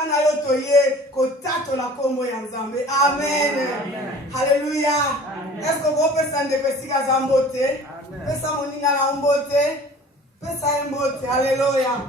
ngana yo toye kotato la kombo ya Nzambe. Amen. Hallelujah. Est-ce que vous pouvez de pesika za mbote? Pesa moninga na mbote. Pesa mbote. Hallelujah.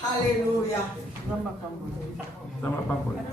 Alléluia.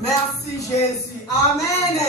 Merci Jésus. Amen.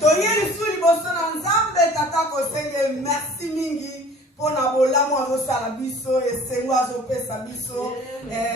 Toyeli suli bosona Nzambe tata kosenge merci mingi. Pona bolamu azosala biso esengo azopesa biso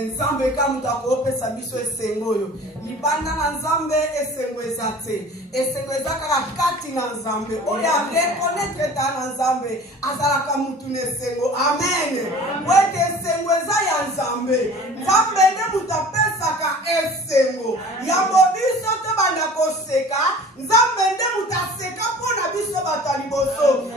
Nzambe kamuta kopesa biso esengo yo libanda na Nzambe esengo ezate esengo ezakaka kati na Nzambe oya reconnaître ta na Nzambe azalaka mutu na esengo. Amen. Wete esengo eza ya Nzambe Nzambe nde mutapesaka esengo yango biso te banda koseka Nzambe nde mutaseka pona biso bato liboso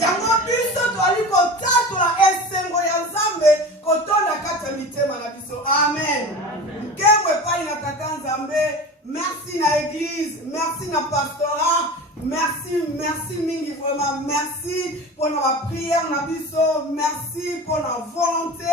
yango biso toaliko tatola esengo ya Nzambe kotonda kata mitema na biso. Amen. Nkemwe pai na tata Nzambe, merci na église, merci na pastorat, merci mingi vraiment, merci pour la prière na biso, merci pour la volonté,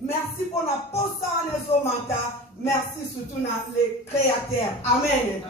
merci pour la posa les omata, merci surtout na les créateurs. Amen.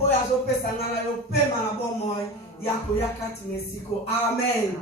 Oya zo pesa ngala yo pema na bon moy yako yakati nesiko. Amen.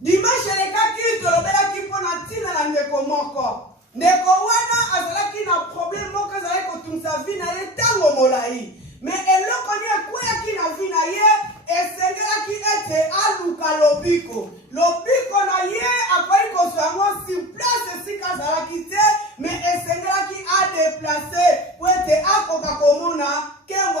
Dimanche lekaki tolobelaki mpona ntina na ndeko moko. Ndeko wana azalaki na problème moko azalaki kotumisa vi na ye ntango molai. Mais eloko ni ekweyaki na vi na ye esengelaki ete aluka lobiko. Lobiko na ye akoki kozwa yango sur place esika azalaki te, mais esengelaki adeplace po ete akoka komona nkembo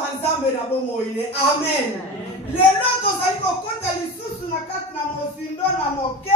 ya Nzambe na bomoi ne. Amen. Lelo tozali kokota lisusu na kati na mozindo na moke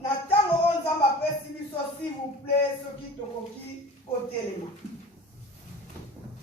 na ntango oyo Nzambe apesi biso, s'il vous plaît, soki tokoki kotelema.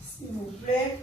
S'il vous plaît.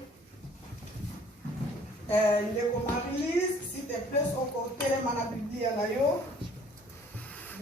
Ndeko Marie-Lise, s'il te plaît, soko telema na Biblia na yo.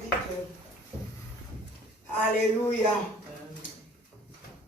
Vite. Alléluia.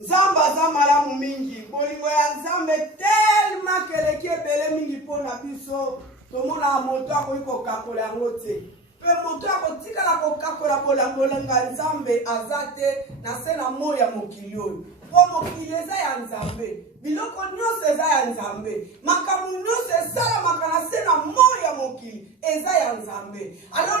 Nzambe aza malamu mingi. Bolingo ya Nzambe tellement keleki ebele mingi mpona biso. Tomona moto akoki kokakola yango te. Pe moto akotikala kokakola bolangolenga Nzambe aza te na se na moi ya mokili oyo. Po mokili eza ya Nzambe. Biloko nyonso eza ya Nzambe. Makambo nyonso esalamaka na se na moi ya mokili eza ya Nzambe. Alors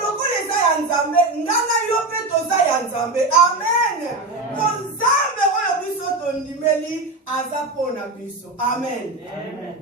lokola eza ya Nzambe, nganga yo mpe toza ya Nzambe. Amen. Po Nzambe oyo biso tondimeli aza mpona biso. Amen.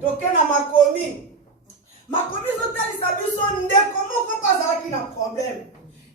Toke na makomi. Makomi zotalisa biso ndeko moko azalaki na problème.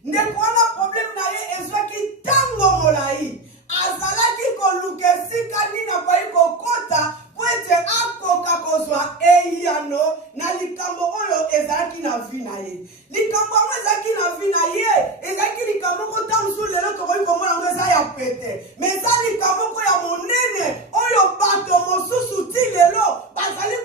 Ndeko wana problème na ye ezwaki ntango molai. Azalaki koluka esika nini akoki kokota po ete akoka kozwa eyano na likambo oyo ezalaki na vi na ye. Likambo yango ezalaki na vi na ye ezalaki likambo moko ntango mosusu lelo tokoki komona yango eza ya pete. Mais eza likambo moko ya monene oyo bato mosusu ti lelo bazali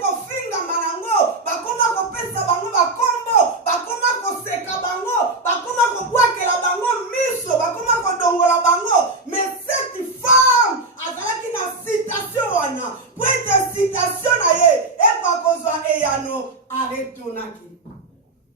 kofingama nango, bakoma kopesa bango bakombo, bakoma koseka bango, bakoma kobwakela bango miso, bakoma kodongola bango. Mais cette femme azalaki na citation wana po ete citation na ye ekwa kozwa eyano aretonaki.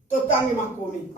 Totangi makomi.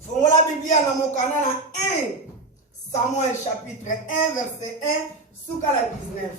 Fongola Biblia na mokana na 1 Samuel chapitre 1 verset 1 suka la 19.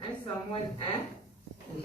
1 Samuel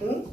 1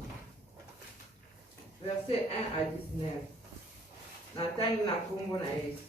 verset 1 à 19. Natangi na kombo na Yesu.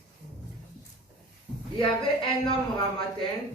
Il y avait un homme Ramathaïm.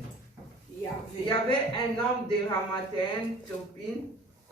Il y avait un homme de Ramathaïm, Topin,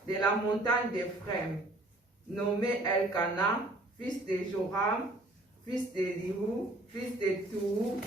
de la montagne d'Ephraim, nommé Elkana, fils de Joram, fils de Lihu, fils de Tou,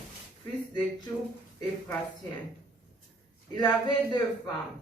fils de Tchoup, Ephratien. Il avait 2 femmes,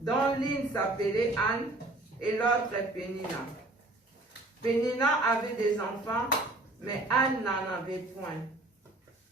dont l'une s'appelait Anne et l'autre Pénina. Pénina avait des enfants, mais Anne n'en avait point.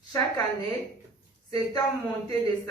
Chaque année, cet homme montait de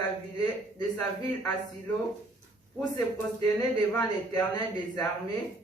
sa ville à Silo pour se prosterner devant l'Éternel des armées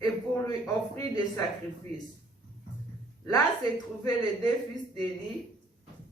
et pour lui offrir des sacrifices. Là se trouvaient les 2 fils d'Élie,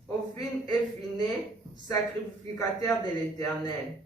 Ophni et Phinehas, sacrificateurs de l'Éternel.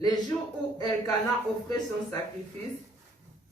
Les jours où Elkana offrait son sacrifice,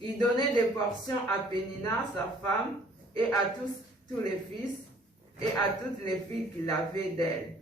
il donnait des portions à Pénina, sa femme, et à tous les fils, et à toutes les filles qu'il avait d'elle.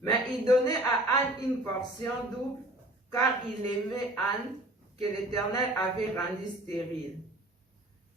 Mais il donnait à Anne une portion double, car il aimait Anne, que l'Éternel avait rendue stérile.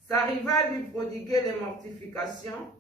Sa rivale lui prodiguait les mortifications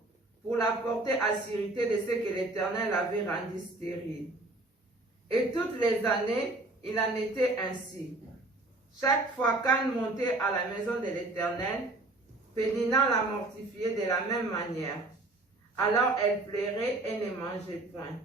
pour la porter à sûreté de ce que l'Éternel avait rendu stérile. Et toutes les années, il en était ainsi. Chaque fois qu'Anne montait à la maison de l'Éternel, Pénina la mortifiait de la même manière. Alors elle pleurait et ne mangeait point.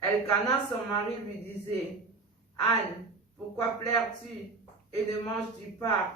Elkana, son mari, lui disait, « Anne, pourquoi pleures-tu et ne manges-tu pas?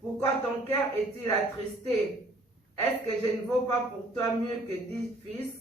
Pourquoi ton cœur est-il attristé? Est-ce que je ne vaux pas pour toi mieux que 10 fils? »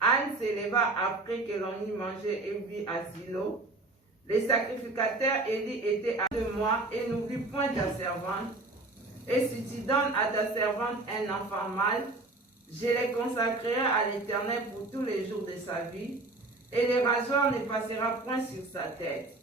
Anne s'éleva après que l'on y mangeait et vit à Silo. Les sacrificateurs Élie étaient à 2 mois et n'oublie point ta servante. Et si tu donnes à ta servante un enfant mâle, je les consacrerai à l'Éternel pour tous les jours de sa vie, et le rasoir ne passera point sur sa tête.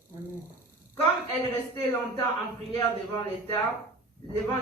Comme elle restait longtemps en prière devant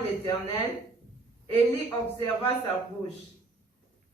l'Éternel, Élie observa sa bouche.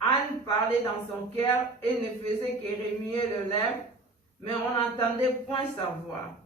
Anne parlait dans son cœur et ne faisait que remuer le lèvre, mais on n'entendait point sa voix.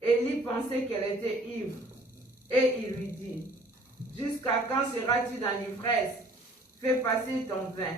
Élie pensait qu'elle était ivre, et il lui dit, « Jusqu'à quand seras-tu dans l'ivresse? Fais passer ton vin. »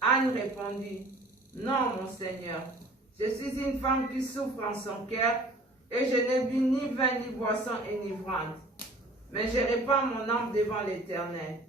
Anne répondit, « Non, mon Seigneur, je suis une femme qui souffre en son cœur, et je n'ai bu ni vin ni boisson enivrante. Mais je répands mon âme devant l'Éternel.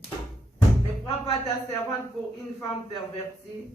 Ne prends pas ta servante pour une femme pervertie,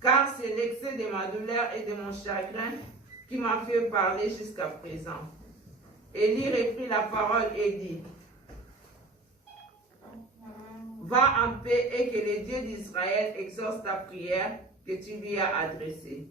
car c'est l'excès de ma douleur et de mon chagrin qui m'a fait parler jusqu'à présent. » Élie reprit la parole et dit, « Va en paix et que le Dieu d'Israël exauce ta prière que tu lui as adressée. »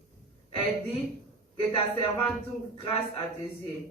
Elle dit, « Que ta servante trouve grâce à tes yeux. »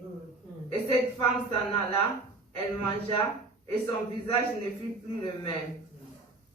Et cette femme s'en alla, elle mangea, et son visage ne fut plus le même.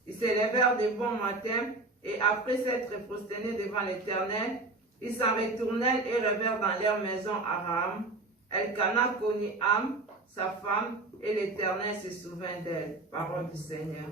Ils se levèrent de bon matin, et après s'être prosternés devant l'Éternel, ils s'en retournèrent et revinrent dans leur maison à Ram. Elkana connut Am, sa femme, et l'Éternel se souvint d'elle. Parole du Seigneur.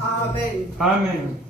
Amen. Amen.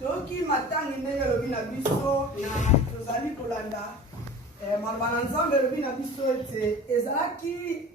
Toki matangi ndenge lobi na biso na tozali kolanda maloba na Nzambe lobi na biso ete ezalaki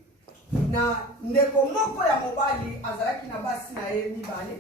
na ndeko moko ya mobali azalaki na basi na ye mibale.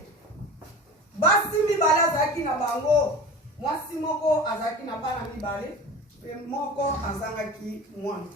Basi mibale azalaki na bango, mwasi moko azalaki na bana mibale, pe moko azangaki mwana.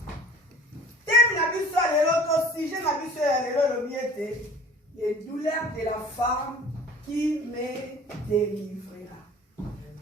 Thème na biso ya lelo to sujet na biso ya lelo lobi ete les douleurs de la femme qui me délivrera.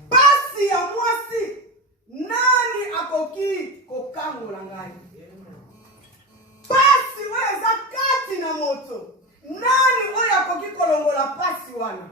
Basi ya mwasi nani akoki kokangola ngai? Pasi oyo eza kati na moto nani oyo akoki kolongola pasi wana?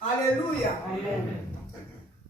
Alléluia. Amen.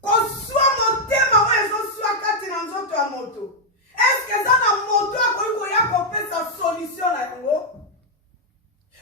Kosua motema oyo ezosua kati na nzoto ya moto. Est-ce que eza na moto akoki koya kopesa solution na yango?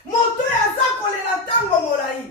Moto oyo aza kolela ntango molai.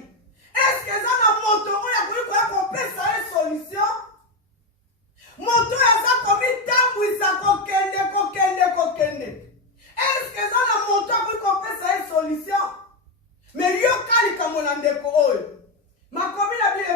Est-ce que eza na moto oyo akoki koya kopesa ye solution? Moto oyo aza komitambwisa kokende. Est-ce que eza na moto akoki kopesa ye solution? Mais yoka likambo na ndeko oyo. Makomi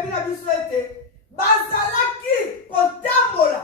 na biso ete bazalaki kotambola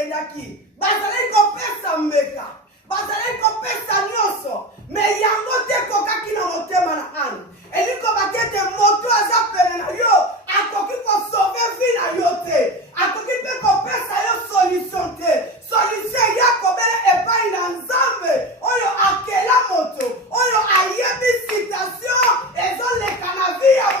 bakendaki bazali kopesa mbeka bazali kopesa nyonso me yango te kokaki na motema na Anne eliko bakete moto aza pene na yo akoki kosauve vi na yo te akoki mpe kopesa yo solution te solution ya kobele epai na Nzambe oyo akela moto oyo ayebi citation ezoleka na vi ya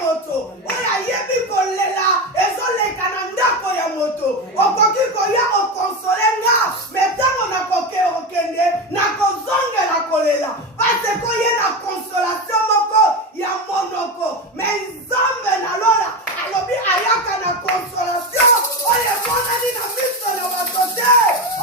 moto oyo ayebi kolela ezoleka na ndako ya moto okoki koya okonsole nga me ntango nakoke okende nakozongela kolela pase koye na consolation moko ya monoko me Nzambe na lola alobi ayaka na consolation oyo emonani na miso na bato te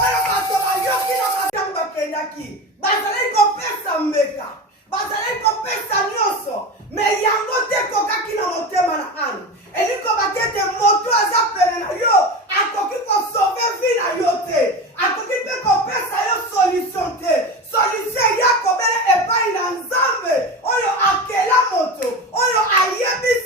oyo bato bayoki na batango bakendaki bazali kopesa mbeka bazali kopesa nyonso me yango te kokaki na motema na Anne eliko bakete moto aza pene na yo akoki kosauve vi na yo te akoki mpe kopesa yo solution te solution ya kobele epai na Nzambe oyo akela moto oyo ayebi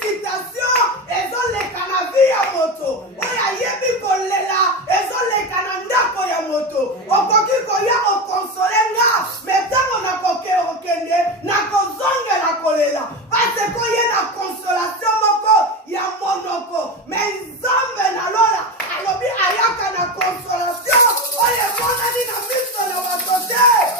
citation ezoleka na vi ya moto oyo ayebi kolela ezoleka na ndako ya moto okoki koya okonsole nga me ntango nakoke okende nakozongela kolela pase koye na consolation moko ya monoko me Nzambe na lola alobi ayaka na consolation oyo emonani na miso na bato te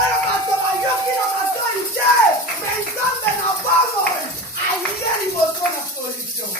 oyo bato bayoki na matoi te me Nzambe na bomoi aye liboso na solution.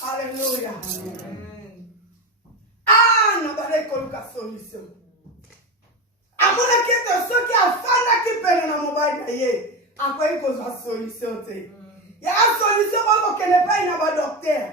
Haleluya. Ana bale koluka solution amonaki ete soki afandaki pene na mobali na ye akoki kozwa solution te ya solution okokende epai na badoktere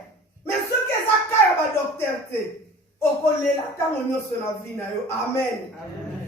me soki eza ka ya badoktere te okolela ntango nyonso na vi na yo. Amen.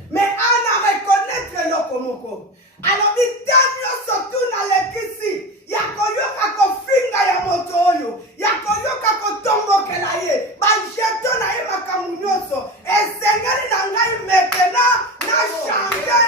Me ana reconnaître eloko moko alobi te nyonso tu nalekisi ya koyoka kofinga ya moto oyo ya koyoka kotombokela ye bajeto na ye makambo nyonso esengeli na ngai metena na change.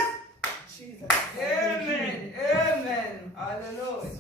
Amen. Amen. Hallelujah.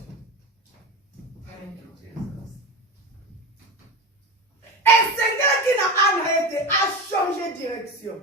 Esengelaki na Anna ete a changer direction.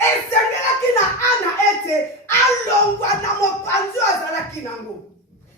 Esengelaki na Anna ete alongwa na mopanzi azalaki nango.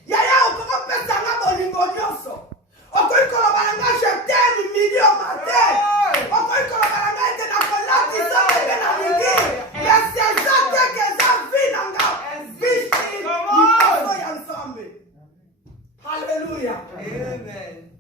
Yaya okopesa nga bolingo nyonso. Okoki koloba na nga je t'aime million matin. Okoki koloba na nga ete nakolatisa bebe na mingi. Merci eza teke eza vi na nga. Bishi mikoso ya Nzambe. Hallelujah. Amen.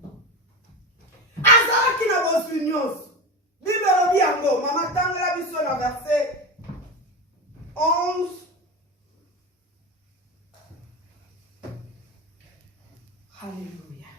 Azalaki na bozwi nyonso. Bible elobi yango mama tangela biso na verset 11. Alléluia.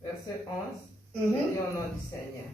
Verset 11. Dit au nom du Seigneur.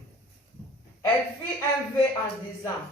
Elle fit un vœu en disant: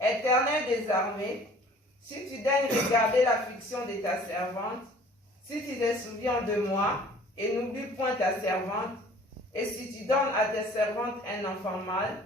Éternel des armées, si tu daignes regarder l'affliction de ta servante, si tu te souviens de moi et n'oublie point ta servante, et si tu donnes à ta servante un enfant mâle,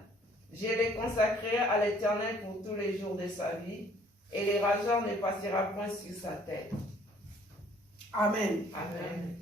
je le consacrerai à l'Éternel pour tous les jours de sa vie, et les rageurs ne passera point sur sa tête. Amen. Amen.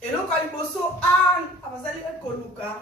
Eloko liboso Anne abazali koluka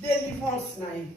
délivrance na ye.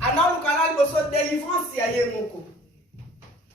Ana luka na liboso délivrance ya ye moko.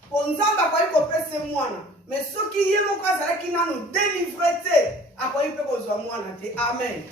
Po Nzambe akoki kopesa mwana, mais soki ye moko azalaki nanu délivre te akoki mpe kozwa mwana te. Amen.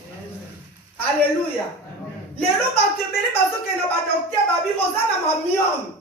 Alléluia. Lelo bato ebele bazokende na badokter babi oza na mamiome.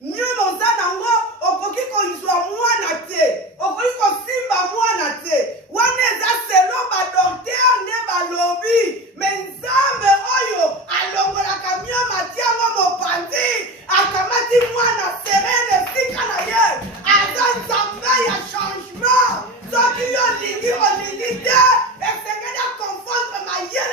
Miome oza nango okoki kozwa mwana te. Okoki kosimba mwana te. Wana eza selo badokter nde balobi. Me Nzambe oyo alongolaka miome atia yango mopanzi. Akamati mwana serene sika na ye. Aza Nzambe ya changement. Soki yo olingi te. Esengeli akonfondre mayele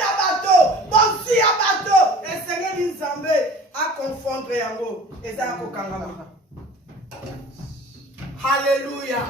ya bato. Bonsi ya bato. Esengeli Nzambe akonfondre yango. Eza ya kokangama. Hallelujah.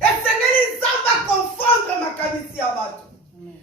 Esengeli Nzambe akonfondre makanisi ya bato.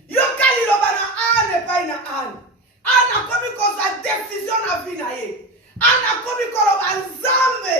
Yoka liloba na Anne epai na Anne. Anne akomi kozwa décision na vi na ye. Anne akomi koloba Nzambe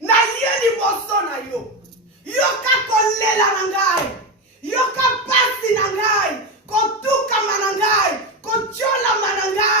na ye liboso na yo. Yoka kolela na ngai. Yoka pasi na ngai. Kotukama na ngai. Kotiolama na ngai.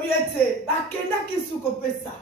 alobi ete bakendaki suko pesa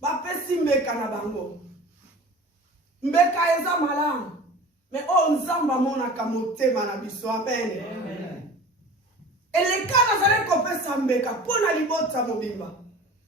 bapesi mbeka na bango mbeka eza malamu me o nzamba monaka motema na biso amen eleka nazali kopesa mbeka mpona libota mobimba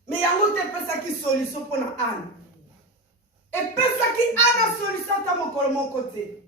me yango te epesaki solution mpona ana epesaki ana solution ata mokolo moko te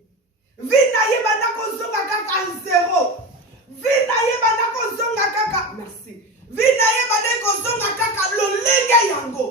vi na ye banda kozonga kaka zero vi na ye banda kozonga kaka merci vi na ye banda kozonga kaka lolenge yango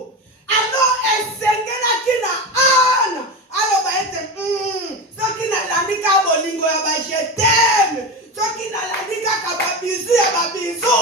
ano esengelaki na ana aloba ete soki nalandi ka bolingo ya bajeteme soki nalandi kaka babizu ya babizu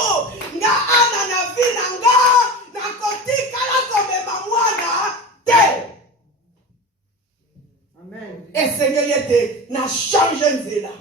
nga ana na vi na nga nakotikala komema mwana te esengeli ete na change nzela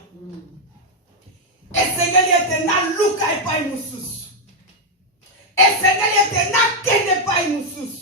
esengeli ete na luka epai mosusu esengeli ete nakende epai mosusu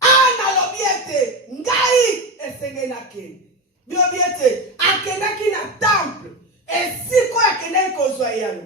ana lobi ete ngai esengeli nakende bilobi ete akendaki na temple esiko akendaki kozwa yano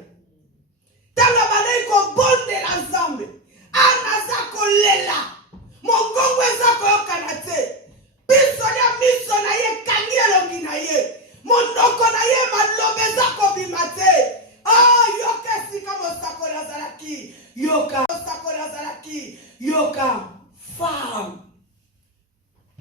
ntango bandaki kobondela nzambe ana aza kolela mongongo eza koyokana te biso ya miso na ye kangi elongi na ye monoko na ye maloba eza kobima te yoka esika mosakoli azalaki yoka mosakoli azalaki yoka femme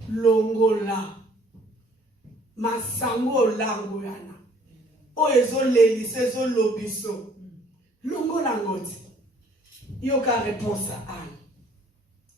longola masango olango yana oyo ezolelisa ezolobiso longola ngoti yoka réponse ana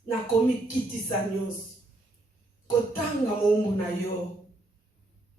nakomi kitisa nyonso kotanga moumu na yo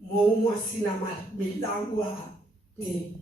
moumu asina milangwa te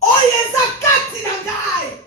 oyo eza kati na ngai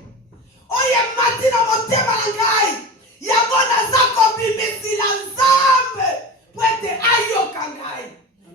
oyo mati na motema na ngai yango naza kobimisila nzambe po ete ayoka ngai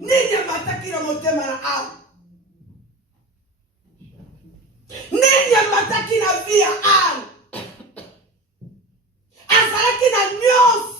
nini emataki na motema na awa nini emataki na vi ya ana azalaki na nyonso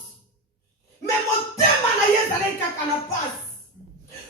me motema na ye ezalaki kaka na pasi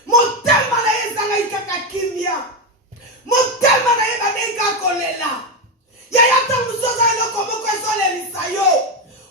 motema na ye ezalaki kaka kimia motema na ye bandeki kaka kolela yaya ta mosu oza eloko moko ezolelisa yo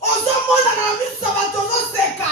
ozomonana na miso bato ozoseka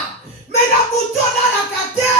me na butu olalaka te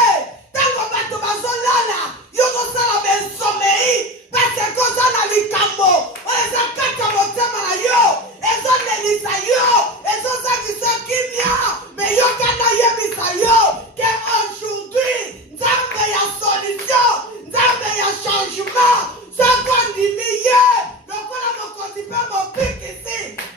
ntango bato bazolala yo ozosala bensomei pese koza na likambo oyo eza kaka motema na yo ezolelisa yo ezozakisa kimia me yoka nayebisa yo ke aujourd'hui nzambe ya solution nzambe ya changement soko ndimi ye lokola mokonzi mpe mobikisi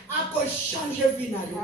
akochange vi na yo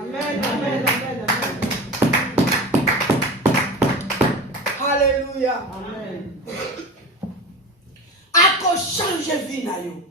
halleluya akochange vi na yo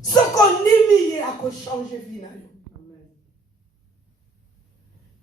soko ndimi ye akochange vi na yo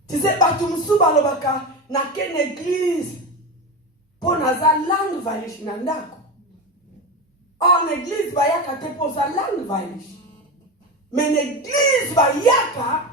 tize bato mosusu balobaka nakende église mpo naza langue valish na ndako na église bayaka te mpo za langue valish me na église bayaka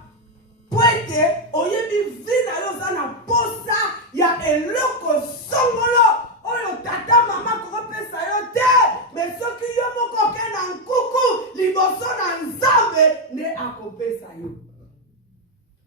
po ete oyebi vi na yo oza na posa ya eloko songolo oyo tata mama kokopesa yo te me soki yo moko oke na nkuku liboso na nzambe nde akopesa yo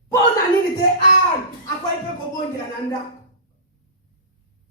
mpona nini te akwai mpe kobondela na ndako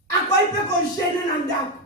akwai mpe kogene na ndako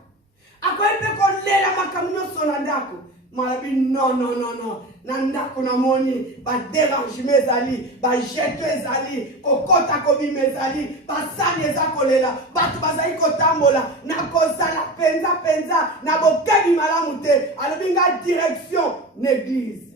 akwai mpe kolela makambo nyonso na ndako malabi non na ndako namoni baderangement ezali bajeto ezali kokota kobima ezali basani eza kolela bato bazali kotambola nakozala penza na bokebi malamu te alobi nga direction na église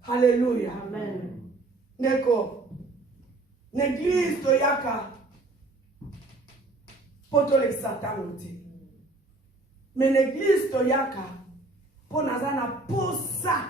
halleluya ndeko na église toyaka po tolekisa ntango te me na église toyaka mpo naza na posa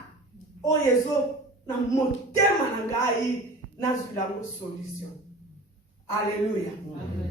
oyo ezo na motema na ngai nazwila yango solution alleluya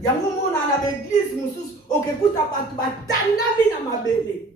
yango mona na baeglise mosusu okekuta bato batangami na mabele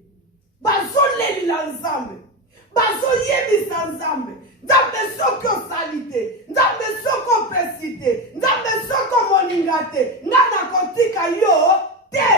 bazolelila nzambe bazoyebisa nzambe nzambe soki osali te nzambe soki opesi te nzambe soki omoninga te nga nakotika yo te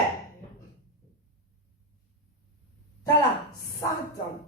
tala satan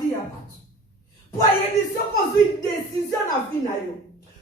vie ya bato. Po yebi soko zwi décision na vie na yo.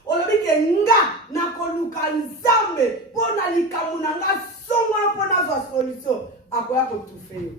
Olobi ke nga na koluka nzambe po na likamu na nga songo po na zwa solution. Akoya kotufe yo.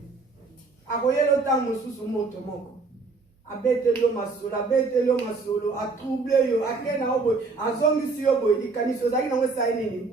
Akoyelo tango mosusu moto moko. Abetelo masolo, a trouble yo, akena obo, azongisi yo boy, ikaniso zaki na ngesa nini.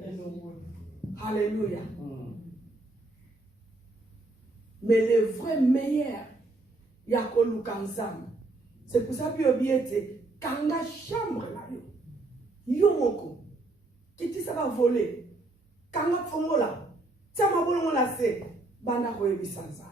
Alléluia. Mais le vrai meilleur yako lukanzam. C'est pour ça que biete kanga chambre la yo. Yo moko. Kiti ça va voler. Kanga fongola. Tiama bolongo la se bana ko ebisanza.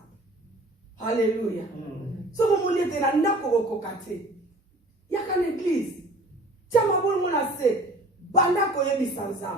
Alléluia. So mon était na ndako kokate. Yaka l'église. Tiama bolongo la se banda ko ebisanza.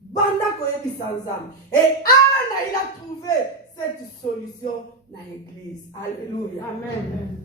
Banda ko ebisanza. Et Anna il a trouvé cette solution dans l'église. Alléluia. Amen.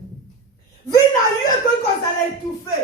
Vina yo ko kozala étouffé.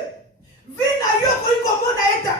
Vina yo ko komona ete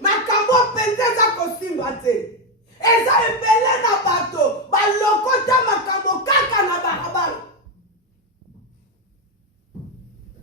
makambo pendeza ko simbate. Eza ebele na bato balokota makambo kaka na barabara.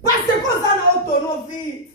Parce que ça na otono vite.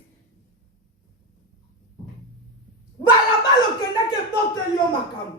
Balabalo kendake bote yo makambo.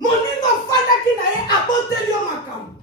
Moningo fanda ki na ye abote yo makambo.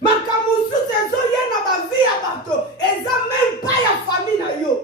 Makambo susu ezo ye na ba vie ya bato. Eza même pas ya famille na yo.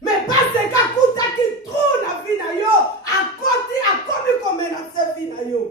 Mais parce que kuta ki trop na vie na yo, akomi komenase vie na yo.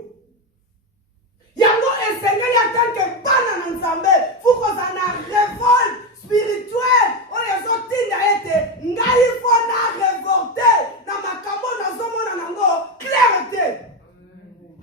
Yango esengeli ya tanke bana na nzambe, fuko za na révolte spirituelle. Oyo ezotinda ete, ngai fo na révolté, na makambo na zomona nango, clarté.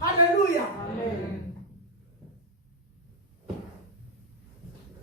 Alléluia. Amen.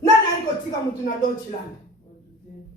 Nani aliko tika mutu na Deutschland?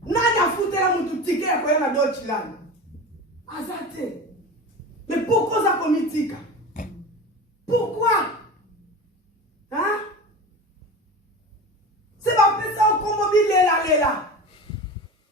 Nani afutela mutu tike ya kwenda Deutschland? Azate. Mais pourquoi ça komitika? Pourquoi? Hein? C'est pas plus ça comme lela.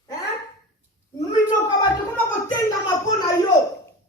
Hein? Mito kabatu kama kotenga mapona yo.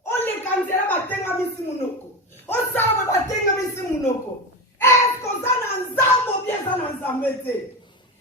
Ole kanzera batenga misimunoko. Osaba batenga misimunoko. Est-ce qu'on a nzambo bien ça na nzambete?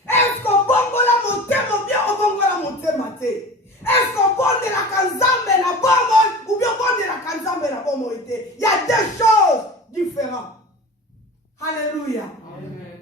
Est-ce qu'on bongola motema bien ou bongola motema te? Est-ce qu'on bonde la kanzambe na bomo ou bien bonde la kanzambe na bomo ite? Il y a deux choses différentes. Alléluia. Amen.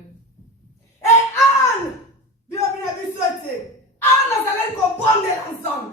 Et Anne, bien bisouete. Anne a salé ko bonde l'ensemble.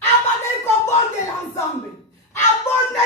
Abane ko bonde l'ensemble. Abonde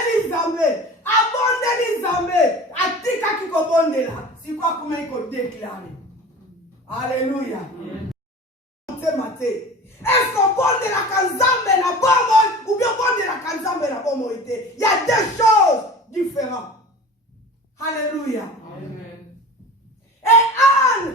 l'ensemble. Atika ki ko bonde la. Si quoi comment ko déclarer. Alléluia. Est-ce qu'on bonde la kanzambe na bomo ou bien bonde la kanzambe na bomo ite? Il y a deux choses différentes. Alléluia. Amen. Et Anne,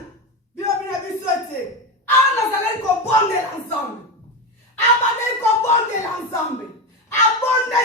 bien bisouete. Anne a salé ko bonde l'ensemble. Abane ko bonde l'ensemble. Abonde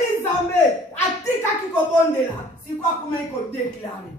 l'ensemble. Atika ki ko bonde la. Si quoi comment ko déclarer.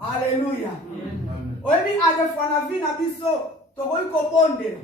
Alléluia. Oyebi adefa na vie na biso tokoki kobondela.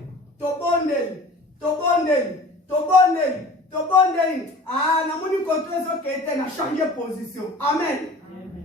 Tobondeli. Ah, namoni koto ezokete na changer position. Amen.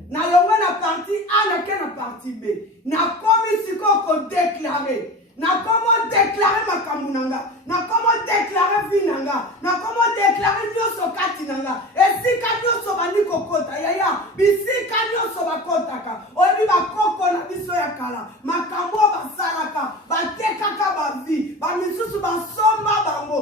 Na yongo na partie A na ke na partie B. Na komi siko ko déclarer. Na comment déclarer makambo nanga. Na comment déclarer vie nanga. Na comment déclarer nyoso kati nanga. Esika nyoso bandi kokota. Yaya, bisika nyoso bakotaka. Oyebi bakoko na biso ya kala. Makambo basalaka. Batekaka ba vie. Ba misusu basomba bango.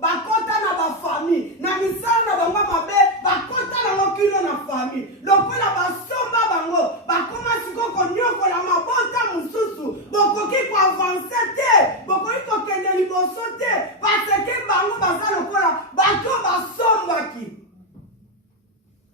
Bakota na ba famille. Na misala na bango mabe. Bakota na mokilo na famille. Lokola basomba bango. Bakoma siko konyoko la mabota mususu. Bokoki ko avancer te. Bokoki ko kende liboso te. Parce que bango baza lokola bato basombaki.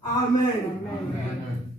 Amen. Amen.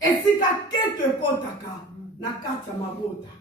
Esika kete potaka na kati ya mabota.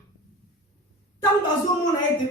Tango bazomona ete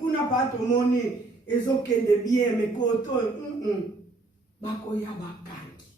kuna pato moni ezokende bien mekoto bakoya bakangi.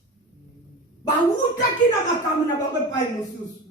Bawutaki na makambo na bango pai mosusu.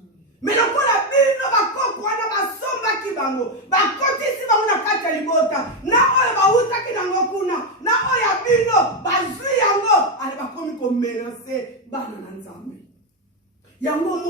Mais lokola bino bakoko wana basombaki bango bakotisi bango na kati ya libota na oyo bawutaki nango kuna na oyo bino bazwi yango ale bakomi komenase bana na nzambe.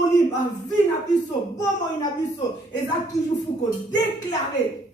tomoni ba vie na biso bomo ina biso eza toujours faut ko déclarer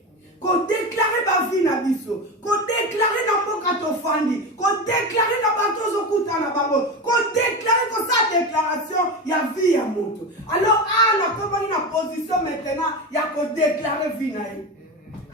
ba vie na biso ko déclarer na mboka tofandi ko déclarer na bato zokuta na bango ko déclarer ko sa déclaration ya vie ya moto. Alors na komoni na position maintenant ya ko déclarer vie na ye.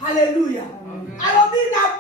Alléluia. Alors na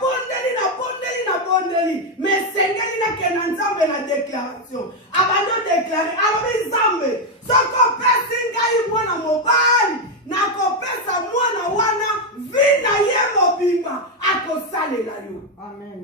bondeli mais sengeli na kena nzambe na déclaration abando déclarer alors nzambe soko pesi ngai mwana mobali na kopesa mwana wana vina ye mobimba akosalela yo. Amen.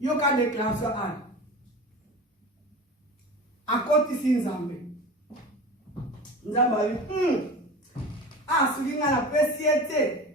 Yo ka déclaration akotisi nzambe sulinga na pesi ete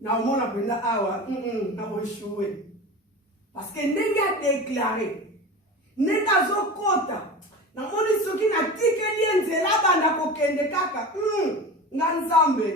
na omona penda awa na boshoué parce que ndenge a déclaré ndenge azokota na moni soki na tikeli nzela banda kokende kaka nga nzambe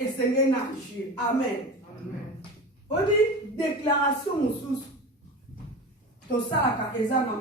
esenge na agir. Amen. Odi déclaration mosusu tosalaka eza na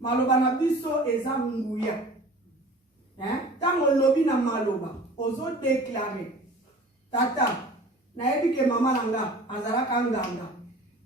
maloba na biso eza nguya. Tango lobi na maloba ozo déclarer tata nayebi ke mama nanga azalaka nganga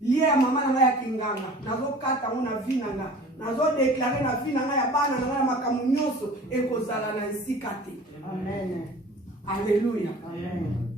lié ya mama nanga ya kinganga nazo kata na vie nanga nazo déclarer na vie nanga ya bana nanga ya makamu nyonso ekozala na esika te. Amen. Alléluia. Amen.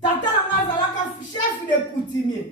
Tata nanga azalaka chef de coutumier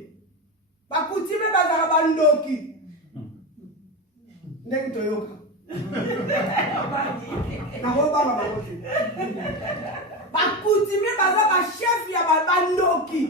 ba coutumier bazala bandoki ndenge toyoka bakoutumier baza ba chef ya bandoki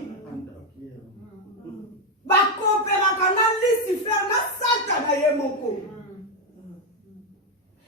bakoperaka na Lucifer na Satan na ye moko.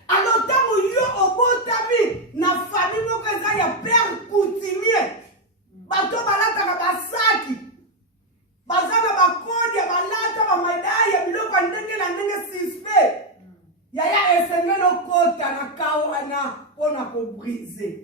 Alors ntango yo obotami na famille moko eza ya père coutumier bato balataka basaki baza na bakode ya balata bamedai ya biloko ya ndenge na ndenge suspect yaya esengelo kota na kawana pona ko briser.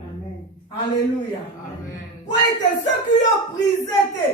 Amen. Alléluia. Amen. Pour être ce qui yo briser te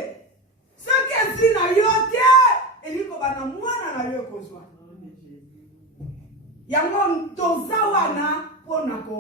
ce qui est na yo te eliko bana mwana na yo kozwa yango tozawana pona ko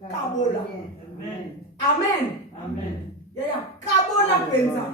kabola. Amen. Amen. Amen. Yaya kabola penza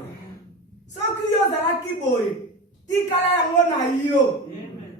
ce qui yo zalaki boye tikala yango na yo.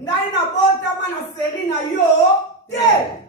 Ngai na botama na seri na yo te.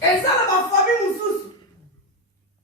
Eza na bafamille mosusu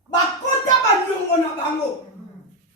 bakota banyongo na bango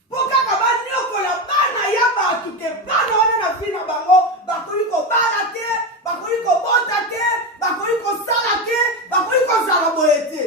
po kaka banyokola bana ya bato ke bana wana na vi na bango bakoki kobala te bakoki kobota te bakoki kosala te bakoki kozala boye te.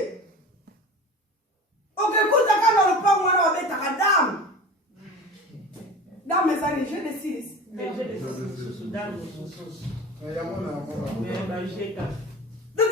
Okekutaka na lopango wana babetaka damu. Dans mes années, je décide. Donc,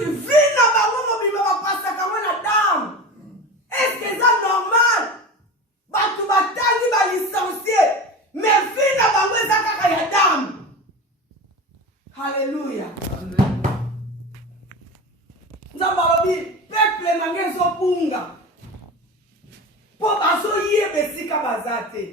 vie na bango mobima bapasaka mwana damu. Est-ce que c'est normal? Batu batangi ba licencié. Mais vie na bango eza kaka ya damu. Alléluia. Nzambe alobi peuple nange ezopunga. Po bazoyeba esika baza te.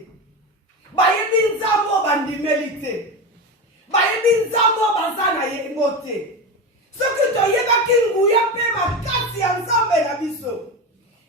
Bayebi nzambo bandimeli te. Bayebi nzambo baza na yengo te. Soki toyebaki nguya mpe makasi ya nzambe na biso.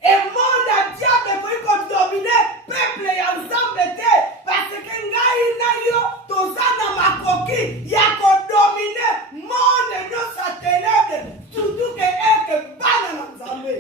Et monde ya diable ekoki kodomine peuple ya nzambe te. Parce que ngai na yo toza na makoki ya kodomine monde nyonso ya ténèbre. Surtout ke eke bana na nzambe.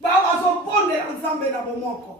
Bazopondela nzambe na bomoko.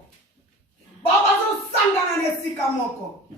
Bazosangana na esika moko.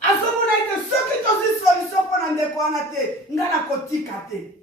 Azomona ete soki tozi solution mpona ndeko wana te nga na kotika te.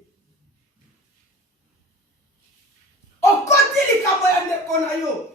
Okoti likambo ya ndeko na yo.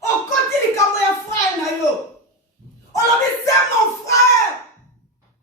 Okoti likambo ya frère na yo. Olobi c'est mon frère.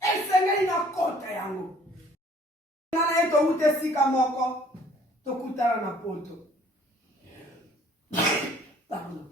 Esengeli na kota yango. Ngana ye toute esika moko tokutana na poto. Pardon.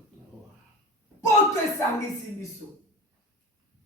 Poto esangisi biso.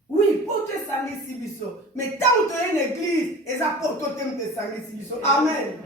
Oui, pour te sangisi biso. Mais tant que tu es une église, et ça pour te sangisi biso. Amen.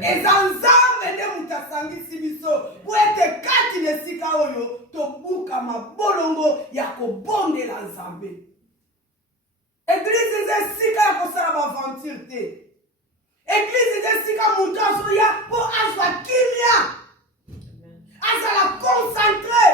Et ça ensemble de muta sangisi biso. Pour être kati de sika oyo, to buka mabolongo ya ko bonde la nzambe. Église est sika ya ko sala ba aventure te. Église est sika muta so ya po aswa kimia. Asa la concentrer.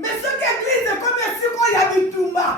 Mais ce qu'église est comme si il y a du tumba.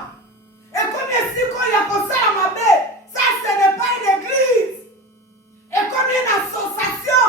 Et comme si il y a comme ça à ma baie. Ça, ce n'est pas une église. Et comme une association.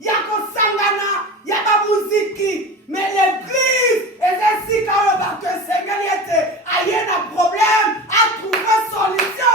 Il y a comme sangana, il y a la musique. Mais l'église est ainsi quand le Seigneur était. Il y a un problème à trouver solution.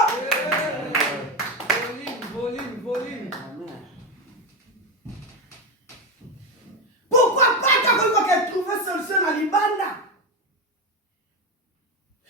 Volume. Pourquoi pas quand trouver solution à l'Ibanda?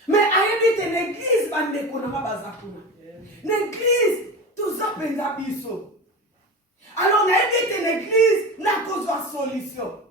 Mais ayebi une église bande konama bazakuna. L'église tout ça penza biso. Alors ayebi une église na cause de solution.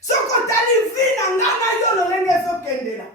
Ce qu'on t'a dit vie na ngana yo lolenge so kendela.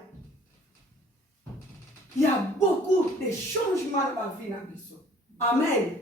Il y a beaucoup de changements dans la vie na biso. Amen.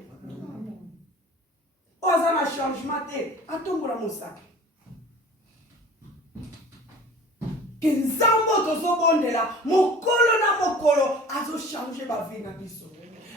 Ozana changement te atombola mosaka. Kenzambo tozobondela mokolo na mokolo azo changer ba vie na biso.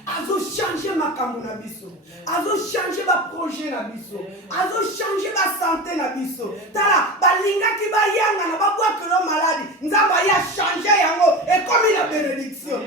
Azo changer makambo na biso. Azo changer ba projet na biso. Azo changer ba santé na biso. Tala balinga ki ba yanga na ba bwa kelo maladi. Nzamba ya changer yango et comme la bénédiction.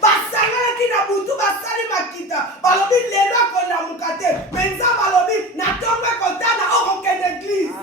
Basangana ki na butu basali makita. Balobi lelo ko na mukate. Menza balobi na tombe kontana oko ke l'église.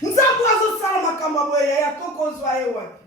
Nzambu azosala makambo moye ya tokozwa ye wapi.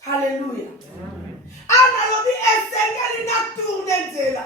Hallelujah. Ana lobi esengeli na tourne nzela.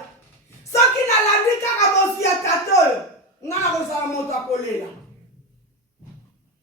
Soki nalandi kaka bosi ya tatoyo, ngana kozala moto akolela.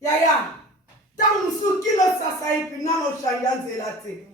Yaya, tangu musu kilo sasa ipi nano shanja nzela te.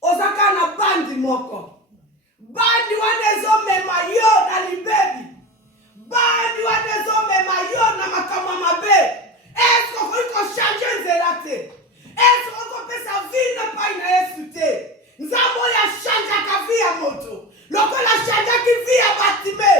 Ozaka na bandi moko. Bandi wanezo mema yo na libebi. Bandi wanezo mema yo na makama mabe. Est-ce qu'on peut changer nzela te? Est-ce qu'on peut sa vie ne pas ina Yesu te? Nzambo ya chanja ka vie ya moto. Lokola chanja ki vie ya batime.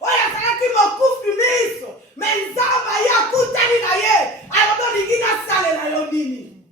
Oya sana ki mokufi miso. Mais nzamba ya kutani na ye. Alobo ligina sale na yo nini.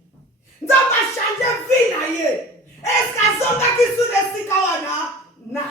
Nzamba chanje vie na ye. Est-ce qu'azonga ki sude sika wana? Na.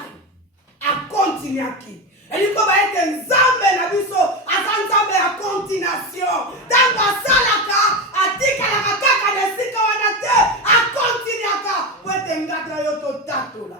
A continue ki. Et il faut être nzambe na biso. Ata nzambe ya continuation. Tango asalaka. Atika la kakaka na sika wana te. A continue ka. Pwete ngata yo to tatola.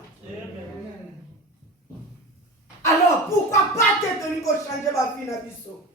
Alors, pourquoi pas te tenu ko changer ma vie na biso?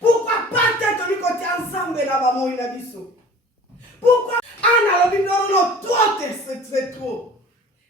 Pourquoi pas te tenu ko ti ensemble na ba moi na biso? Pourquoi ana lobi non toi c'est trop.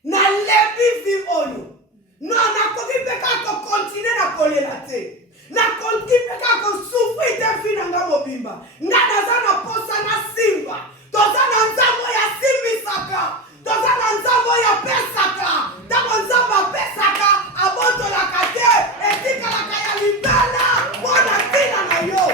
Na lebi vi oyo. Non, na koki peka ko continuer na kolela te. Na koki peka ko souffrir te fi na nga mobimba. Nga naza na posa na simba. Toza na nzambo ya simbisaka. Toza na nzambo ya pesaka. Tango nzambo pesaka abotolaka te. Etikalaka ya libala. Mwana tina na yo.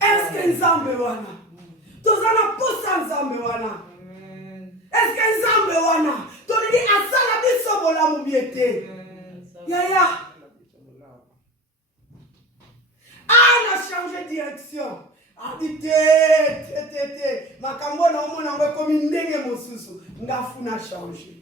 Est-ce que nzambe wana? Toza na posa nzambe wana. Est-ce que nzambe wana? Tolidi asala biso bolamu biete. Yaya. Ana changer direction. Habite. Makambo na omona ngwe komi ndenge mosusu. Ngafuna changer.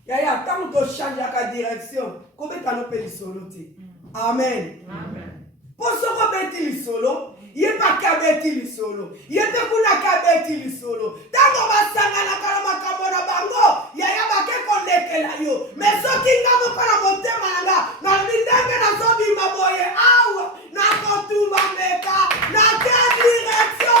Yaya, tant to changer ka direction, kobeta no pe lisolo te. Amen. Amen. Poso ko beti lisolo. Ye pa kabeti lisolo. Ye te kuna kabeti lisolo. Tango basangana kala makambo na bango. Yaya bake kolekela yo. Mais soki ngamo para motema nanga. Na ndenge na zobi maboye. Awa. Na kotumba meka. Na te direction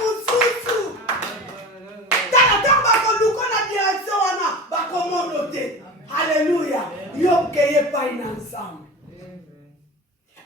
mususu. Tala tango bakonduko na direction wana. Bakomono te. Alléluia. Yo keye pa ina ensemble.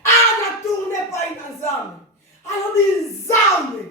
Ana tourne pa ina ensemble. Alors, nzambe,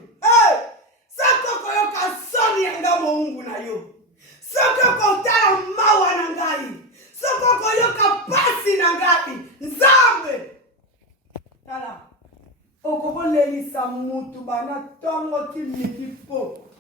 mutu bana tongo ti midi po.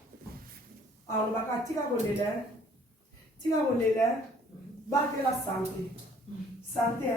Alors baka tika bolele, battez la santé. Santé,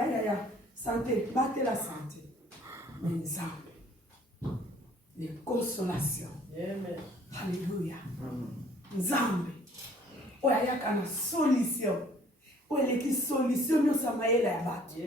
santé, battez la santé. Nzambe. Les consolations. Alléluia. Nzambe. Oya yaka na solution. Oya leki solution yo samaela ya batu.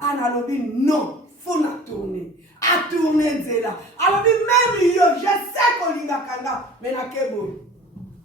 Analobi non, faut na tourner. A tourner nzela. Alobi même yo, je sais kolinga kanda, mais na keboy.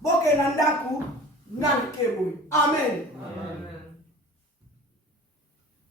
Boke na ndaku, na keboy. Amen.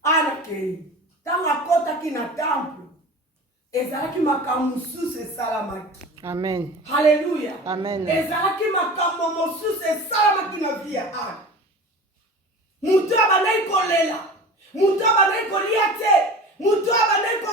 Ana kei. Tanga kota ki na temple. Ezalaki makambo mosusu esalamaki. Amen. Hallelujah. Amen. Ezalaki makambo mosusu esalamaki na vie ya Ana. Mutu abandaki kolela, mutu abandaki kolia te, mutu abandaki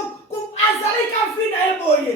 azalaki vi na ye boye.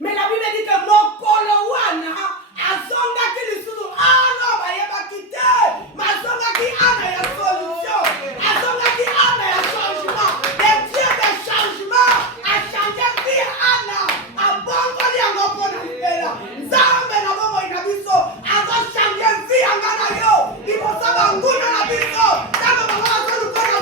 Mais la Bible dit que mokolo wana azongaki lisusu Ana bayebaki te, mazongaki Ana ya solution, azongaki Ana ya changement. Le Dieu de changement a changé vie Ana, abongoli yango mpona libela. Nzambe na bongo ina biso azochange vie yanga na yo, liboso banguna na biso. Tango bango azoluka na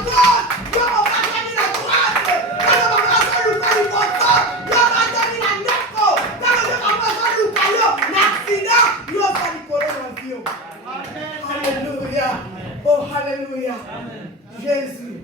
droite, yo obandaki na droite. Tango bango azoluka liboso, yo obandaki na ndeko. Tango bango azoluka yo na accident, yo oza likolo na vie. Alléluia. Oh, alléluia. Jésus.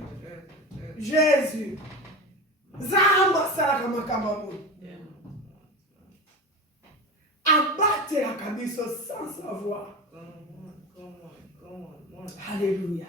Jésus. Nzambe asalaka makambo moyi. Abatelaka biso sans savoir. Alléluia.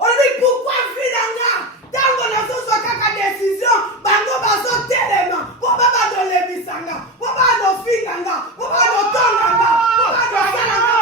On dit pourquoi Vinanga, tango nazozwa kaka décision, bango bazotelema, po baba dolebisanga, po baba dofinganga, po baba dotonganga, po baba dosalanga.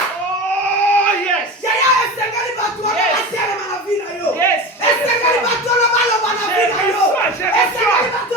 Oh, yes. Yaya esengeli bato batelema na vi na yo. Yes. Esengeli bato baloba na vi na yo. Esengeli bato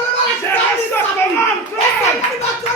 esengeli bato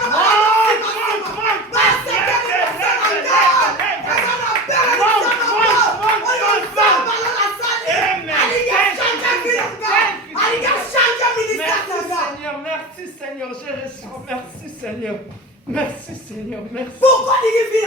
Merci Seigneur, je ressens. Merci Seigneur. Merci Seigneur, merci. Pourquoi dit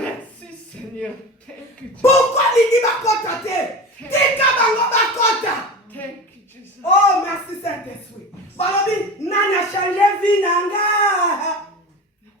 Merci Seigneur. Thank you, Jesus. Pourquoi dit bakota te? Tika bango bakota. Thank you, Jesus. Oh, merci Saint-Esprit. Balobi, nani a changé vie nanga.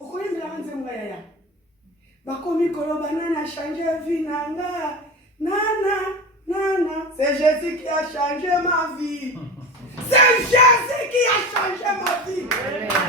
Okoye mbela nzemba yaya. Bakomi koloba nani a changé vie nanga. Nana. C'est Jésus qui a changé ma vie. C'est Jésus qui a changé ma vie.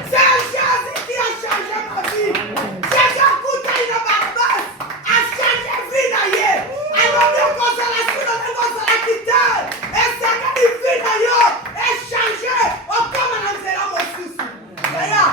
C'est Jésus qui a changé ma vie. Jésus a coupé une barbasse. A changé vie na ye. Alors, bien consolation, bien consolation. Et c'est que die vie na yo. Et changé. Au comme on a fait la mosusu. Yaya,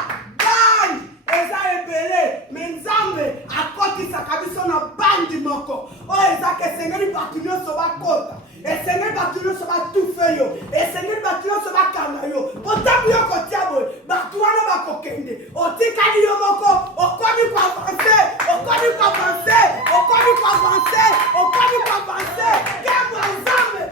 bang. Eza ebele. Mais Nzambe a koti sa kabiso na bandi moko. Oh, eza ke sengeli batunyo so bakota. Esengeli bato nyonso batufe yo, esengeli bato nyonso bakanga yo. Potabu yo kotia boye, bato wana bakokende. Otikali yo moko, okomi kuavanse, okomi kuavanse, okomi kuavanse, okomi kuavanse. Kembo Nzambe,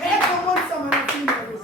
ekomonisa manafini na yo.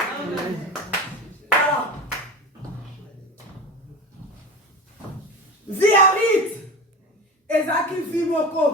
Voilà. Viarit, ezaki vi moko,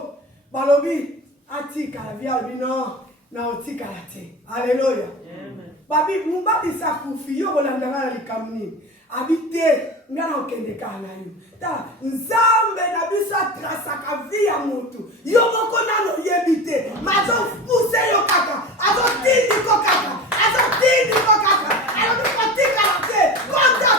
balobi, atika la via alobi non. Na otika la te. Alléluia. Amen. Babi mumbabi sa kufi yo bolandanga na likamni. Habite ngana okende kana yo. Ta Nzambe na biso trasaka vi ya mutu. Yo moko nano yebite. Mazo pousse yo kaka. Azo tindi ko kaka. Azo tindi ko kaka. Alo bi otika la te. Konta.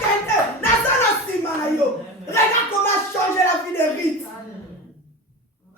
Kende. Nazana sima na yo. Regarde comment changer la vie de Rite.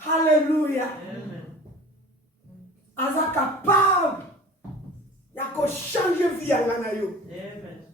Alléluia. Aza capable ya ko changer vie ya ngana yo. Amen.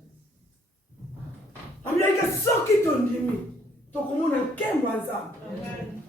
Amileke soki tondimi to komona nkembo Nzambe. Amen.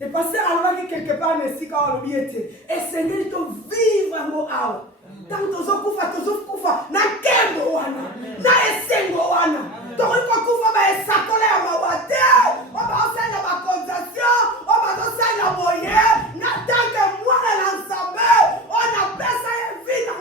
Et passer alors quelque part nesika alobi ete esengeli to vivre ngo awa. Tant tozokufa na nkembo wana na esengo wana. Tokoki kufa ba esakole ya mawate. Oba osanya ba condamnation, oba osanya boye na tanke mwana na Nzambe. On a pesa ye vie na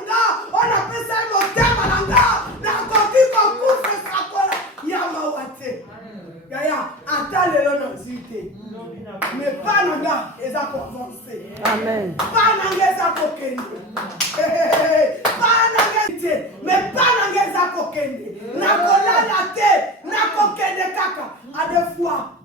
kokende. Mais pas nangeza kokende. Nakolala te, nakokende kaka. À deux fois.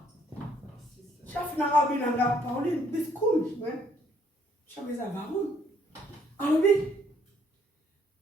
Chef nanga binanga Pauline biscool, hein. Chef za varun. Alors oui.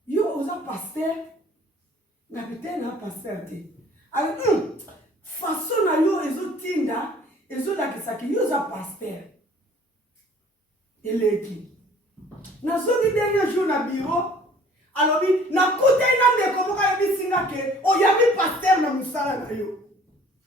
Yo oza pasteur. Na peut-être na pasteur te. Alors façon na yo ezotinda, ezolakisa ki yo za pasteur. Eleki. Na zongi dernier jour na bureau. Alors oui, na kote na ndeko moka yebi singa ke o yabi pasteur na musala na yo.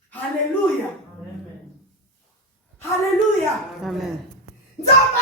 Hallelujah. Amen. Hallelujah. Amen. Nzamba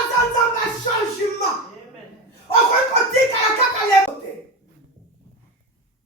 changement. Amen. Okoi kotika la kaka lekote.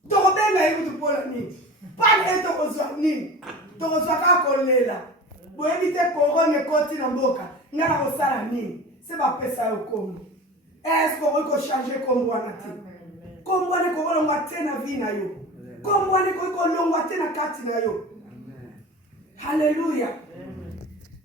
Tokobenga yebi tupola nini. Pane tokozwa nini. Tokozwa kaka kolela. Boyebi te korone koti na mboka. Ngana kosala nini. Se ba pesa yo kombo. Est-ce qu'on peut changer comme on a dit? Comme on est qu'on va tenir vie na yo. Comme on est qu'on va tenir kati na yo. Alléluia.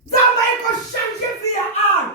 Zamba iko changer vie à Anne.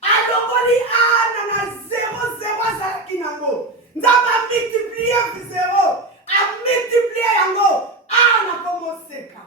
Alongoli Anne na 0 za kinango. Zamba multiplier 0. A multiplier yango. Anne a commencé ka.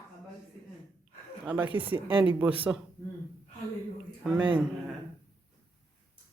Abakisi un liboso. Alléluia. Amen.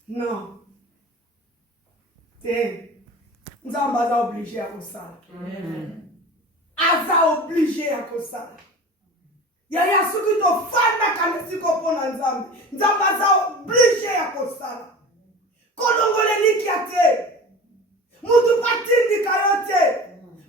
Non. Nzamba aza obligé à kosala. Aza obligé à kosala. Yaya soki tofanda kana siko pona nzambe. Nzamba aza obligé à kosala. Kolongole likia te. Mutu patindika yo te.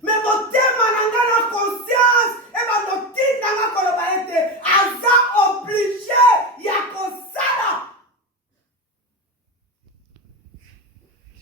Me motema nanga na conscience. Eba motinda nga koloba ete. Aza obligé ya kosala.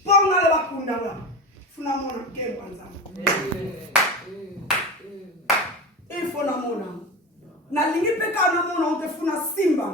Ponga le bakundanga. Funa mona kemba nzambe. Ifo na mona. Na lingi peka na mona ute funa simba.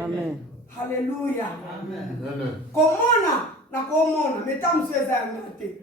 Amen. Hallelujah. Amen. Komona na komona metamu eza ya ngate.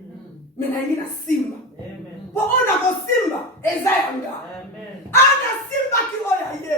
Mena ingi na simba. Amen. Po ona ko simba eza ya nga. Amen. Ana simba ki oya ye.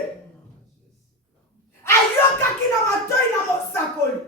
Ayoka kina matoi na mosakoli.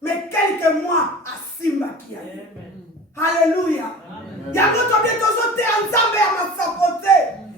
Mais quelques mois à simba ki ya ye. Alléluia. Yango tobe tozote nzambe ya masapote.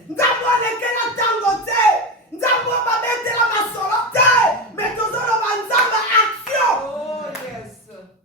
Nzambo alekela tango te. Nzambo babete la masolo te. Mais tozolo banzamba action. Oh, yes.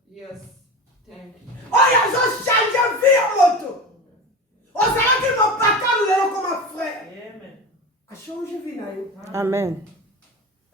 Yes. Thank you. Oya zo change vie moto. Ozalaki mopakalo lelo comme frère. Amen. A change vie na yo. Amen.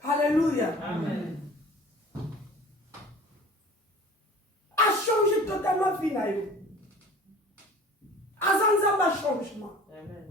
Alléluia. Amen. A changé totalement vie na yo. Azanzamba changement. Amen.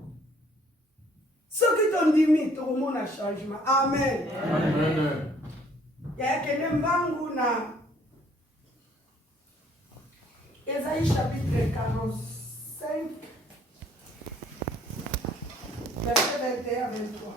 Ce qui t'ont dit, tu remontes un changement. Amen. Amen. Il y a quelqu'un qui na Ésaïe chapitre 45, verset 21 à 23.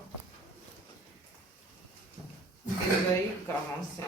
Ésaïe 45,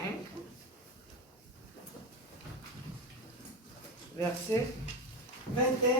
verset 21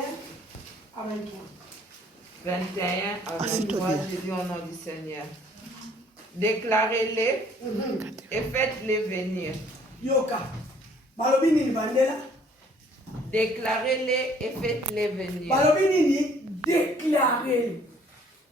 à 23. 21 à 23, je dis au nom du Seigneur. Déclarez-les et faites-les venir. Yoka. Balobi nini bandela? Déclarez-les et faites-les venir. Balobi nini? Déclarez.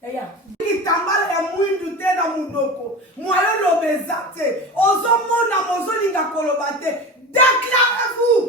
Eya. Kitambala ya mwindu te na mundoko. Mwayo lobeza te. Ozomona mozolinga koloba te. Déclarez-vous.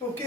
Ok.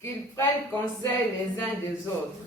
Qu'ils prennent conseil les uns des autres.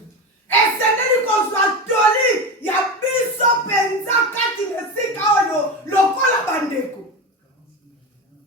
Esengeli kozwa toli ya biso penza kati mesika oyo lokola bandeko.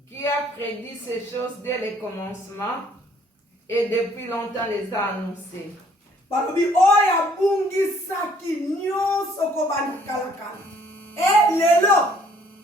Qui a prédit ces choses dès les commencements et depuis longtemps les a annoncées. Balobi oya bungisaki nyonso ko bandakalakala. Lelo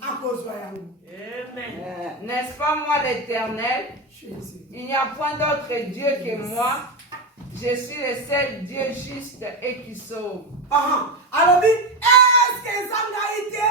akozwa yango. Amen. N'est-ce pas moi l'Éternel? Jésus. Il n'y a point d'autre Dieu que moi. Je suis le seul Dieu juste et qui sauve. Alobi, est-ce que nzanga ite?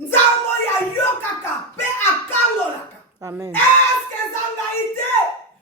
Nzambo ya yokaka pe akangolaka. Amen. Est-ce que nzanga ite?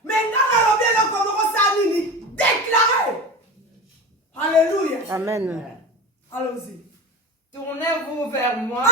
Maintenant alobi eloko moko sa nini? Déclaré. Alléluia. Amen. Allons-y. Tournez-vous vers moi.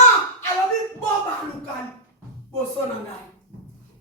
Alobi bobaluka liboso na ngai.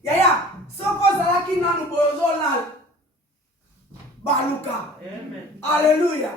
Yaya, soko ozalaki nanu bozolala baluka. Alléluia.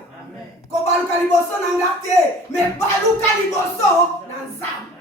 Ko baluka liboso na ngai te, mais baluka liboso na Nzambe.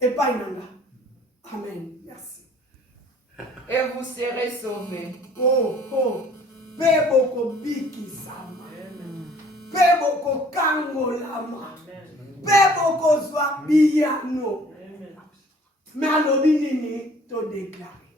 Epai na ngai. Amen. Merci. Et vous serez sauvés. Pe boko bikisama. Pe boko kangolama. Pe boko zwa biyano. Mais alobi nini to déclarer.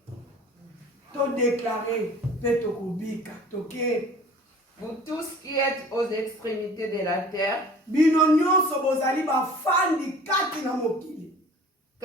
To déclarer pe to kubika toke. Vous tous qui êtes aux extrémités de la terre, Bino nyonso bozali bafandi kati na mokili.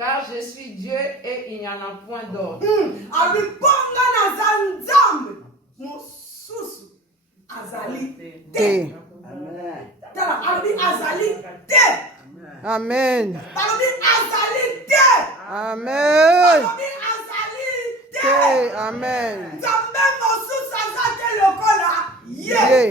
car je suis Dieu et il n'y en a point d'autre. Abiponga na za Nzambe mosusu azali te. Tala alobi azali te. Amen. Alobi azali te. Amen. Alobi azali te. Amen. Nzambe mosusu azate lokola ye. Yeah.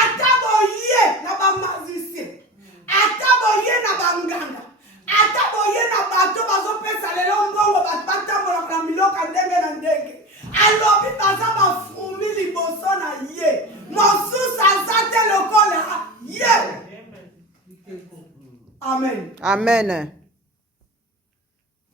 Atabo ye na ba magicien. Atabo ye na banganga. Atabo ye na bato bazopesa lelo mbongo batambola na miloka ndenge na ndenge. Alobi baza bafumi liboso na ye. Mosusu azate lokola ye. Amen. Amen.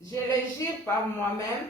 Je le jure par moi-même,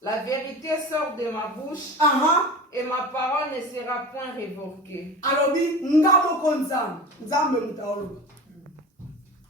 la vérité sort de ma bouche et ma parole ne sera point révoquée. Alobi ngaboko Nzambe. Nzambe mutaoloba.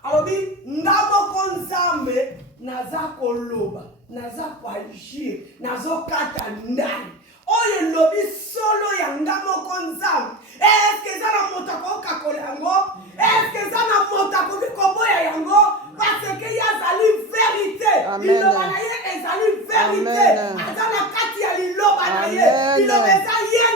Alobi ngaboko Nzambe naza koloba, naza kwagir, nazo kata ndani. Oye lobi solo ya ngaboko Nzambe. Est-ce que ça na motako kakola yango? Est-ce que ça na motako bikoboya yango? Parce que yazali vérité. Liloba na ye ezali vérité. Azana kati ya liloba na ye. Liloba eza ye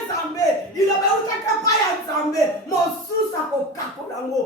Nzambe. Liloba utaka pa ya Nzambe. Mosusa ko kakola yango.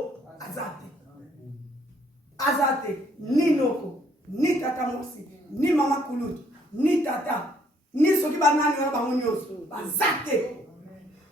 Azate, ni noko, ni tata mosi, ni mama kulutu, ni tata, ni soki banani wana bango nyonso. Bazate.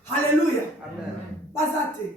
Hallelujah. Bazate.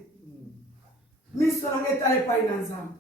Miso na ngeta epai na Nzambe.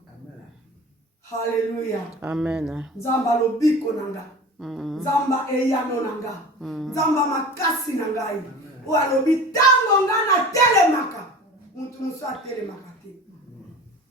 Hallelujah. Amen. Nzamba lobiko nanga. Nzamba eyano nanga. Nzamba makasi nangai. O alobi tango ngana telemaka. Mutu muso atelemaka te.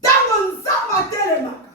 Tango Nzamba telemaka.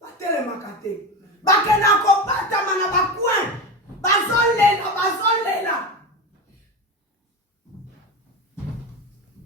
Batelemaka te. Bakena ko batama na bakwen. Bazolela.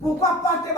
Pourquoi pas te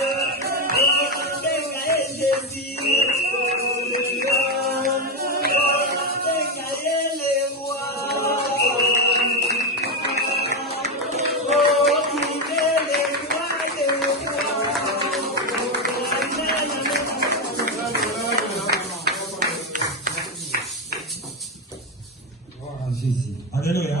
Alléluia.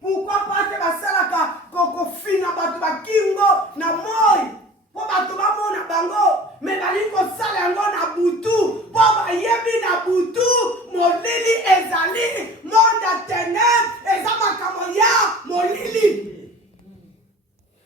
Pourquoi pas que basalaka koko fina batu bakingo na moi po batu bamona bango me baliko sala yango na butu po bayebi na butu molili ezali monde ténèbres eza makambo ya molili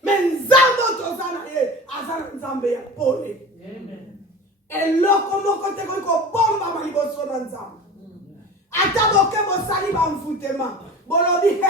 me nzambe tozana ye azana nzambe ya pole eloko moko bozali bamvutema bolobi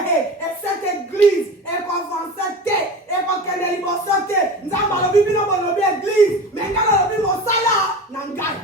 cette église ekovanse te ekokende liboso te nzambe alobi bino bolobi église me ngai nalobi mosala na ngai.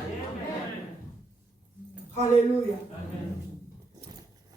Alléluia.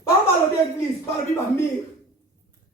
Bango balobi église balobi bamire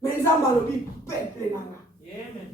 me nzambe alobi peuple na ngai.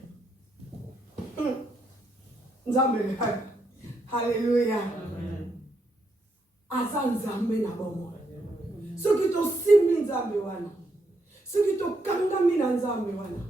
Nzambe Alléluia. Aza nzambe na bomo. Soki tosimbi nzambe wana. Soki tokangami na nzambe wana.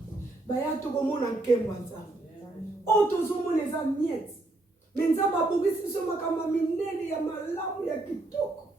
Baya tokomona nkembo nzambe. O tozomona eza miette. Me nzambe abongisi biso makambo minene ya malamu ya kitoko.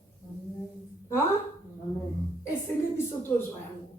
Esenge biso tozwa yango.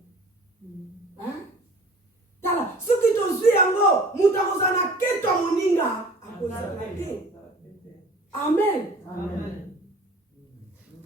Tala, soki tozwi yango, mutu akozala na keto ya moninga, akozala te. Amen.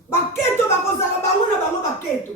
Baketo bakozala bango na bango baketo.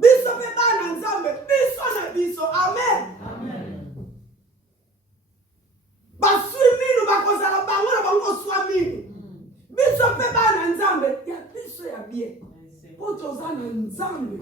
Biso pe bana nzambe, biso na biso. Amen. Basui minu bakozala bango na bango swa minu. Biso pe bana nzambe, ya biso ya bien. Po toza na nzambe,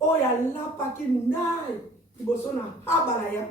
oya lapaki nai. Iboso na habala ya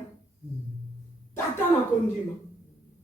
tata na kondima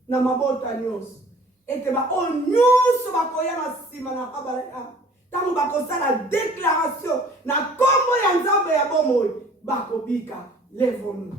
na mabota nyonso ete ba o nyonso bakoya na sima na habala ya tango bakosala déclaration na kombo ya nzambe ya bomoi bakobika levons-nous.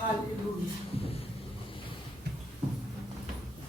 Alléluia.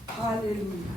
Alléluia.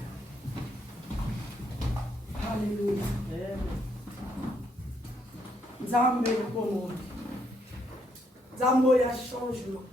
Alléluia. Nzambe ya bomoi. Nzambe ya changement.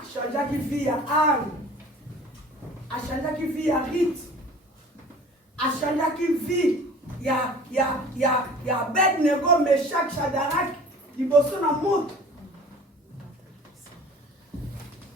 Achangeaki vie ya Anne. Achangeaki vie ya Rite. Achangeaki vie ya Abednego, Meshach, Shadrach liboso na moto.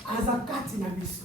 Aza kati na biso.